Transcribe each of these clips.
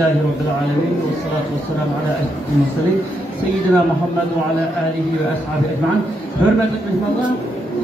Elhamdülillahi Rabbil alemin ve salatu ve selamu ala eşrefil murselin Seyyidina Muhammed ve ala alihi ve ashabi ecmaîn. Hürmetli mehmanlar,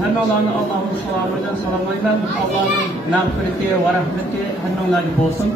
hammalarni Allah'ın selamıyla selamlayman. Allah'ın mağfireti ve rahmeti hammalarga olsun.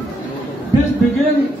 Biz bugün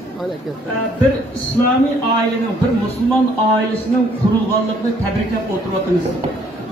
bir İslami ailenin, bir Müslüman ailesinin kurulganlığını tebriklep oturuyoruz.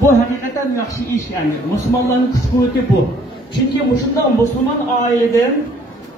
Bu hakikaten yaxşı iş yani. Müslümanların güç kuvveti bu. Çünkü şunda Müslüman aileden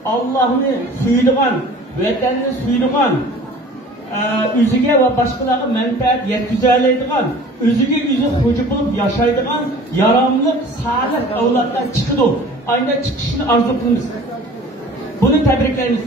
Allah'ını suyulgan, vatanını suyulgan, özüge ve başkalarına menfaat yetkizaleydigan, özüge özü hoca bulup yaşaydigan, yaramlık, sağlık avlatlar çıkıdı. Aynen çıkışını arzu kılınız. Bunu tebriklerimiz.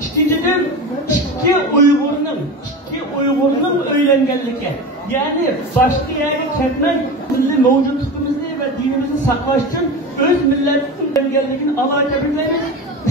İkinciden, iki Uygur'un öylengenliği. Yani başka yere ketmek, milli mevcutluğumuzu ve dinimizi saklaş için öz milletin öylengenliğini Allah'a tebriklerimiz.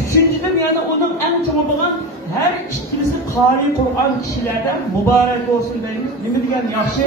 Üçüncüden yani onun en çok olan her ikilisi Kari Kur'an kişilerden mübarek olsun deyimiz. Değil mi diyen yaxşı?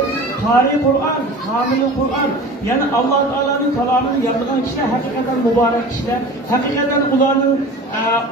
Kari Kur'an, Kamil Kur'an. Yani Allah Teala'nın kelamını yazılan kişiler hakikaten mübarek kişiler. Hakikaten onların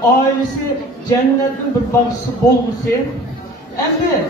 ailesi cennetin bir bağışçısı bolgusu. Endi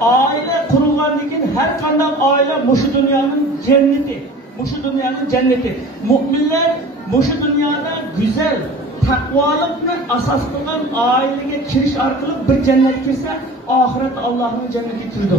aile kurulganlıkın her kandan aile muşu dünyanın cenneti. Muşu dünyanın cenneti. Müminler muşu dünyada güzel, takvalıkla asas kılan aileye kiriş arkalı bir cennet girse ahirette Allah'ın cenneti kirdi.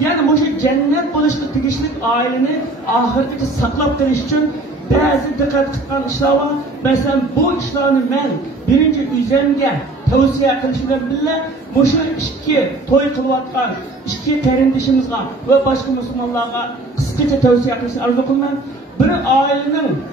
Yani bu cennet buluşlu tigişlik aileni ahiretteki saklap deriş için bazı dikkat kıtkan işler var. Mesela bu işlerini ben birinci üzerine tavsiye kılışından bile bu iki toy kılvatkan, iki kardeşimizle ve başka Müslümanlara kısaca tavsiye kılışını arzu kılmam. Bir ailenin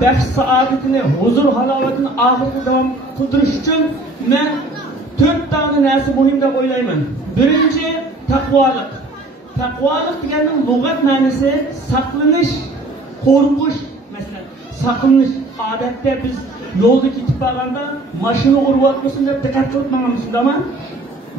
baxt saadetini, huzur halavetini ahirete devam kıldırış için ben 4 tane narsa muhim deb o'ylayman. Birinci takvalık. Takvalık deganning lug'at ma'nosi saqlanish, qo'rqish mesela. Saqlanish. Odatda biz yo'lda ketib qolganda mashina urayotmasin deb diqqat qilib mangamiz, ama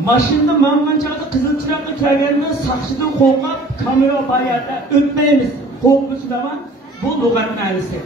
mashinada manganchada qizil chiroqqa kelganda saqchidan qo'rqib kamera bayada o'tmaymiz. Qo'rqmiz, ama bu lug'at ma'nosi.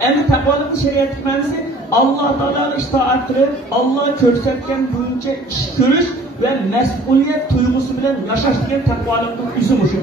Endi takvalık şeriatlik ma'nosi Allah Teala'ga itoat qilib, Allah ko'rsatgan bo'yicha ish ko'rish ve mas'uliyat tuyg'usi bilan yashash degan takvalıkning o'zi shu.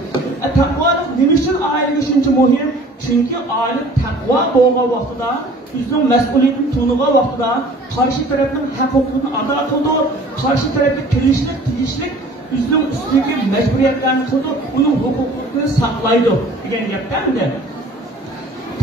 Takvalık nima uchun oilaga shuncha muhim? Chunki oila taqvo bo'lgan vaqtida, o'zining mas'uliyatini tuyg'an vaqtida qarshi tarafning huquqini ado qildi, qarshi tarafga tegishlik o'zining ustidagi majburiyatlarni qildi, uning huquqini saqlaydi degan gapda.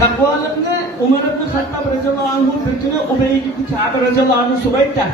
Takvalıkni Umar ibn Hattob radhiyallohu anhu bir kuni Ubay ibn Ka'b radhiyallohu anhu so'raydi.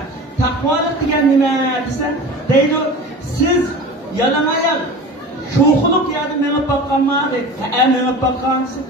Takvalık degan nima desa, deydi, siz yalamayan sho'xlik yani menib boqqanma deydi. Menib boqqansiz.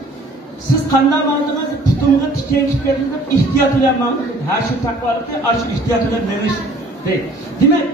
Siz qanday ma'noda putumga tikan kitgansiz deb ehtiyot bilan ma'no. Ha shu takvalıkni shu ehtiyot bilan berish deydi. Demak,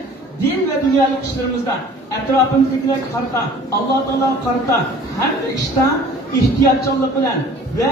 din ve dunyolik ishlarimizda etrafımızdakiler qarta, Allah Teala qarta, hamma ishda ehtiyotchanlik bilan ve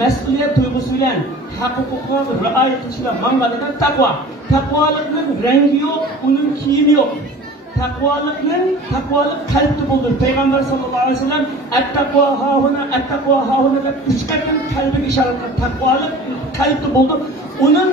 mas'uliyat tuyg'usi bilan huquqqa rioya qilish bilan manbadan taqvo. Taqvolikning rangi yo'q, uning kiyimi yo'q. Taqvolik qalbda bo'ldi. Payg'ambar sallallohu alayhi vasallam at-taqvo hahuna deb 3 qatim qalbiga ishorat qildi. Taqvolik qalbda bo'ldi. Uning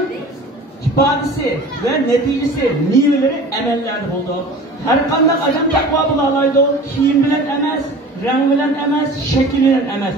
ifadesi ve neticesi, niyeleri emellerdi buldu. Her kandak adam takva bulaydı, kiyim bilen emez, renk bilen emez, şekil bilen emez.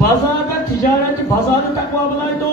Bazarda, ticareti, bazarda takva bulaydı,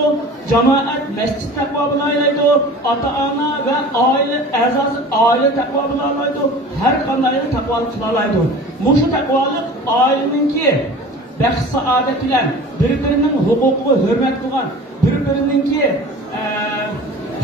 cemaat, mescid takva bulaydı, ata-ana ve aile, ezası, aile takva bulaydı, her kandak takvalık bulaydı. Muşu takvalık ailenin ki, baxt saadet bilen, birbirinin hukuku hürmet kılan, birbirinin ki,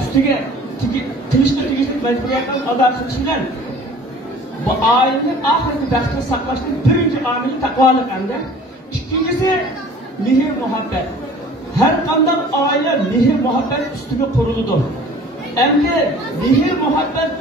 üstüge kılıçlı mecburiyetlerini ado qilish bilan bu ailenin ahireti baxtini saqlashning birinchi amili taqvolik hamda. İkincisi mehr muhabbet. Her qanday aile mehr muhabbet üstüge quruludur. Endi mehr muhabbet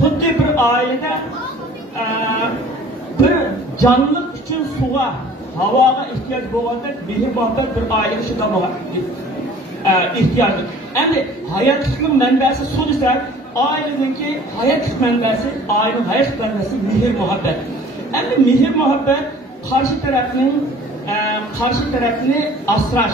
xuddi bir ailede bir canlılık için suğa, havaga ihtiyoç bo'lgandek mehr muhabbet bir aileye shunday bo'ladi. İhtiyacı. Endi hayatlıkın menbesi su ise ailedeki hayatlık menbesi, ailenin hayatlık menbesi mehr muhabbet. Endi mehr muhabbet karşı tarafını asraş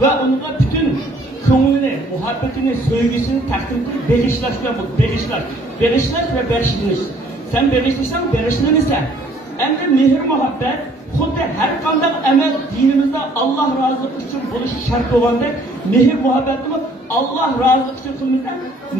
ve onunla bütün ko'nglini, muhabbatini, sevgisini taqdim qilib berishlash va berishlanish. Sen berishlasang, berishlanasan. Endi mehr muhabbat xuddi har qanday amal dinimizda Allah roziligi uchun bo'lishi shart bo'lganda, mehr muhabbatni Allah roziligi uchun qilmaysan.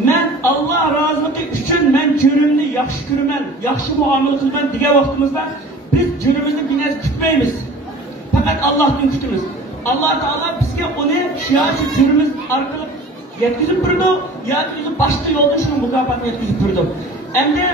Men Allah roziligi uchun men jo'rimni yaxshi ko'raman, yaxshi muomala qilaman degan vaqtimizda biz jo'rimizni bilan kutmaymiz. Faqat Allohdan kutamiz. Allah Taala bizga uni siyosiy jo'rimiz orqali yetkazib turdi, yoki boshqa yo'lda shuni mukofotni yetkazib turdi. Endi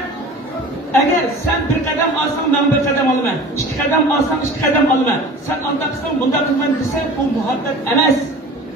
agar sen bir qadam olsang, men bir qadam olaman. İki qadam olsang, iki qadam olaman. Sen unda qilsang, bunda qilman desang, bu muhabbat emas.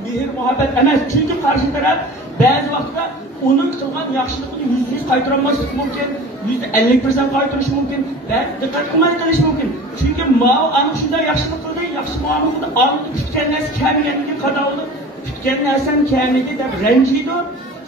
Mehr muhabbat emas. Çünkü qarshi taraf ba'zi vaqtda onun qilgan yaxshiligini %100 qaytara olmasligi mumkin, %50% qaytarish mumkin, va diqqat qilmay qilish mumkin. Çünkü ma'o ana shunday yaxshilik qildi, yaxshi muomala qildi, oldin kutgan narsa kelmaganiga qadovli, kutgan narsani kelmadi deb ranjiydi.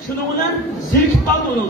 Shuning bilan zerikib qoldi uni.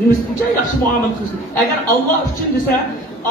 Nimasicha yaxshi muomala qilsin. Agar Alloh uchun desa,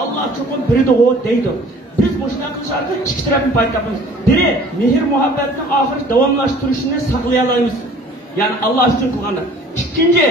Alloh cho'qin biridi o deydi. Biz bu shunday qilisharda ikki tarafni payqaymiz. Biri mehr muhabbatni oxir davomlashtirishni saqlay olamiz. Yani Allah uchun qilganda. Ikkinchi,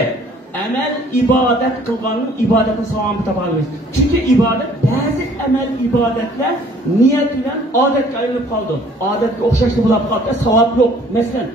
amal ibodat qilganning ibodatini savobini topa olamiz. Chunki ibodat, ba'zi amal ibodatlar niyat bilan odatga aylanib qoldi. Odatga o'xshashli bo'lib qoldi, savob yo'q. Masalan,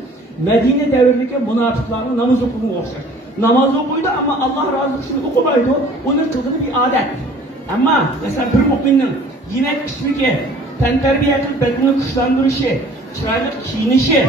Madina davridagi munofiqlarning namoz o'qiganga o'xshash. Namoz o'qiydi, ammo Alloh roziligi uchun o'qimaydi. Uni qilgani bir odat. Ammo masalan bir mu'minning yemek ishligi, tantarbiya qilib badani kuchlantirishi, chiroyli kiyinishi,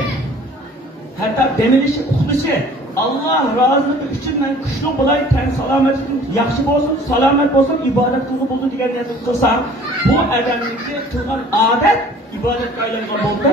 hatta demilishi, uxlashi, Allah roziligi uchun men kuchli bo'lay, tan salomatlik yaxshi bo'lsin, salomat bo'lsin, ibodat qilib bo'ldi degan narsa qilsam, bu odamningki qilgan odat ibodatga aylangan bo'ldi.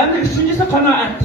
Endi uchinchisi qanoat.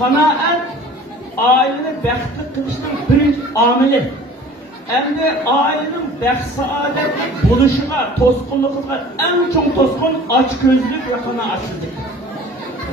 Qanoat oilani baxtli qilishning birinchi omili. Endi oilaning baxt saodatli bo'lishiga, to'sqinligiga eng chong to'sqin ochko'zlik va qanoatsizlik.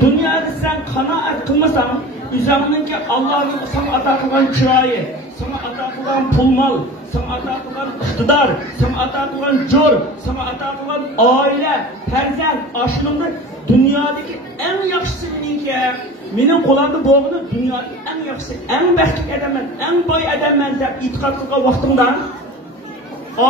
Dunyoda sen qanoat qilmasang, o'zingninki Allohning sana ato qilgan chiroyi, sana ato qilgan pul mol, sana ato qilgan iqtidor, sana ato qilgan jo'r, sana ato qilgan oila, farzand, oshliqni dunyodagi eng yaxshisi niki? Mening qo'limda bo'lgani dunyodagi eng yaxshisi, eng baxtli odamman, eng boy odamman deb e'tiqod qilgan vaqtimda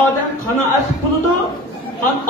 odam qanoat qiladi,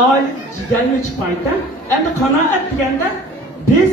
oila jigarga chiqmaydi. Endi qanoat deganda biz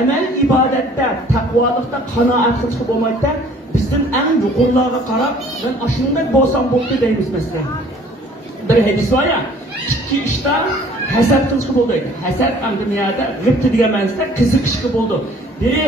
amal ibodatda, taqvolikda qanoat qilishga bo'lmaydi. Bizdan eng yuqorilarga qarab, men ashunday bo'lsam bo'ldi deymiz masalan. Bir hadis var ya, ikki ishda hasad qilishga bo'ldi. Hasad ham dunyoda g'ibti degan ma'noda qiziqishga bo'ldi. Biri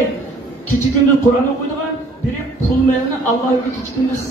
kecha kunduz Qur'on o'qiydigan, biri pul molni Alloh yo'lida kecha kunduz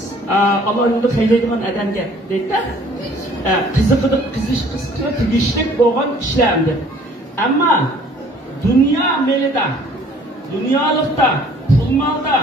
Alloh yo'lida xaylaydigan odamga deydi-da. Qiziqishga tegishli bo'lgan ishlardir. Ammo dünya melida, dunyolikda, pul molda,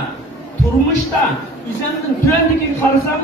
turmushda, o'zingning tuyanligini qarasam,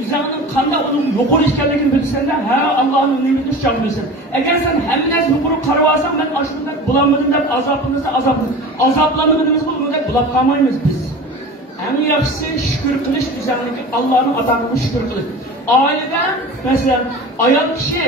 o'zingning qanday uning yuqori ekanligini bilsanda, ha Allohning ne'mati uchun bilsan. Agar sen hammasini yuqori qarab olsang, men ashunda bulanmadim deb azoblanmadim deb bulab qolmaymiz biz. Eng yaxshisi shukr qilish, o'zingning Allohning atog'iga shukr qilish. Oilada masalan ayol kishi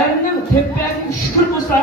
erning tepagiga shukr qilsa,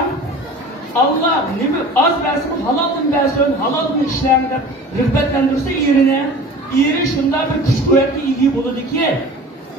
Allah nima az versin, halalın versin, halalın işlerini de rıhbetlendirse eri şunda bir kuş kuvvetli ilgi buludu ki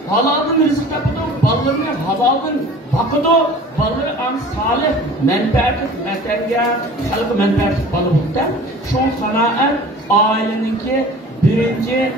halalın rızık yapıdı, ballarını halalın bakıdı, balları an salih, menfaatli, metenge, halkı menfaatli balı buldu. Şu kanaat aileninki birinci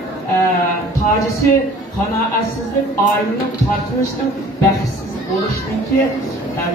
tacisi kanaatsizlik, ailenin tartışının, bəxtsiz oluşunki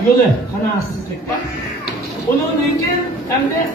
yolu kanaatsizlikten. Onun için hem de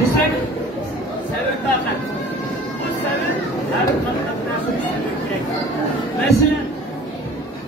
desek sebep takat. Bu sebep her kanatlasını sebep. Mesela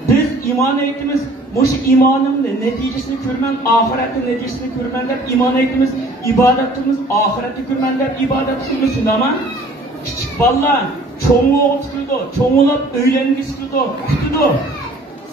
biz iman ettiğimiz bu imanın neticesini görmen, ahiretin neticesini görmen de iman ettiğimiz ibadetimiz, ahireti görmen de ibadetimiz ama küçük ballar çoğunluğu tutuyordu, çoğunluğu öğrenmesi tutuyordu,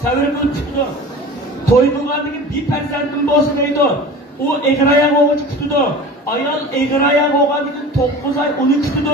sebep tutuyordu. Toyduğundaki bir persentin bozu neydi? O eğraya oğucu kütüdü. Ayal eğraya oğucu 9 ay onu kütüdü.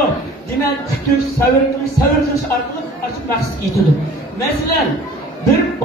Demek kütüş, savır kılış arkalık açık maksız giytüdü. Mesela bir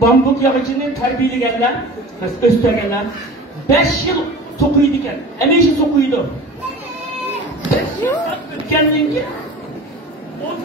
bambuk yağıcının terbiyeli gelen, öste gelen 5 yıl so'qiydi ekan. Hamisha so'qiydi. O'tgandan keyin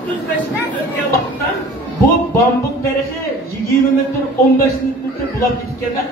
35 minut o'tgan vaqtda bu bambuk daraxti 20 metr, 15 metr bulab ketganda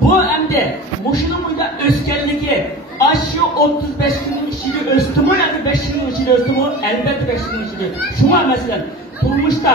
bu endi mushuni bo'yda o'sganligi aşağı 35 yılın içinde östü mü yani 5 yılın içinde östü mü? Elbette 5 yılın içinde. Şuna mesela turmuşta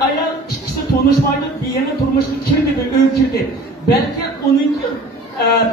ayol ikisi turmuşmaydı, diğerine turmuşta kirdi, öykürdü. Belki onun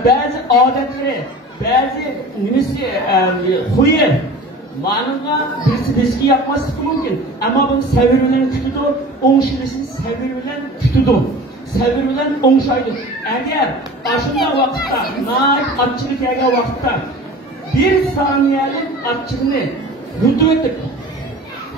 bazı adetleri, bazı nimesi huyu manıga birisi riski yapması mümkün. Ama bunu sevirmeden tutudu, oğuşuluşunu sevirmeden tutudu. Sevirmeden oğuşaydı. Eğer aşında vakitte, naik atçılık eğer vakitte bir saniyelik atçılığını yutuvettik,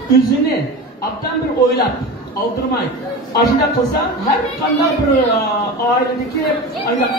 yüzünü aptan bir oylap, aldırmayın. Aşında kılsa her kandan bir ailedeki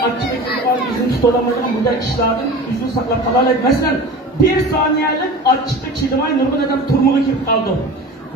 atçılık yüzünü tutulamadığını burada işlerden yüzünü saklap kalarlar. Mesela bir saniyelik atçılık çiğdemay nurgun adam turmuğu girip kaldı.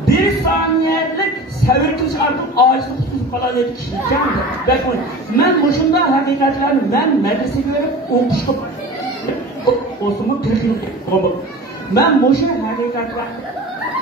Bir saniyelik sevirkin çıkartıp ailesini tutup kalarlar kişilik. Ben boşunda hakikatlerini ben medrese görüp okuşup olsumu 40 yıl olmalı. Ben boşuna hakikatler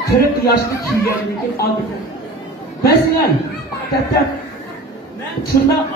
40 yaşlı kişilerindeki aldım. Mesela ben şunda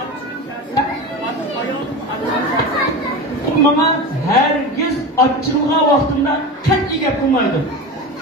Kurmama herkes açılma vaktinde kat'i yapılmaydı.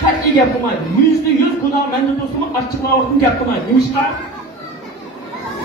Kat'i yapılmaydı. %100 günah bende dostumu açılma vaktinde yapılmaydı. Demişler.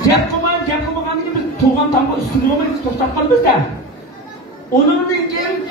Yapılmadan biz tuğan tamam üstünde olmayız. Tohtak kalırız da. Onun için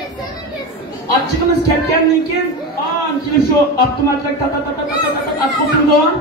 açığımız ketkenliğin için şimdi şu abdümatlık akıl turduğun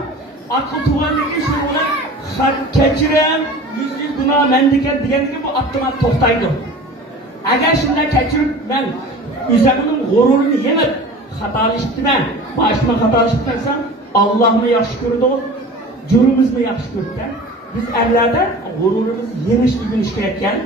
akıl tuğanlık için ona keçirem %100 günah mendeket diyen gibi bu abdümat tohtaydı. Eğer şimdi keçirip ben üzerimin gururunu yemip hatalaştı ben başıma hatalaştıysam Allah'ımı yaxşı gördü o cürümüzünü yaxşı gördü. Biz erlerde gururumuz yemiş bir iş gerekken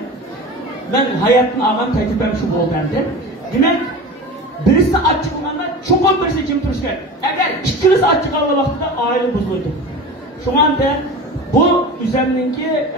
ben hayatın ağam tecrübem şu oldu bende. Demek birisi açıklananda çok birisi kim turuş gerek. Eğer ikiniz açıklanma vaxtında aile bozuldu. Şu anda bu üzerindeki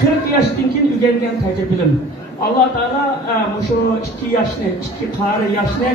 40 yaşından keyin üylengen tecrübelerim. Allah Teala şu 2 yaşını, 2 qarı yaşını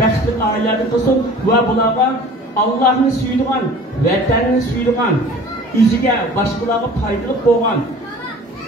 baxtli ailelerde kılsın ve bunlarga Allah'ını suyduğun, vatanını suyduğun, üzüge başkalarına faydalı boğan,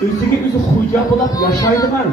özüge özü hoca bulup yaşaydıgan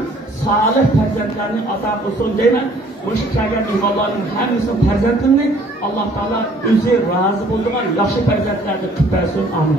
salih farzandlarni ata qilsin deyman. O'sha kelgan imomlarning hammasini farzandini Alloh taolo o'zi rozi bo'lgan yaxshi farzandlarni qilib bersin. Amin.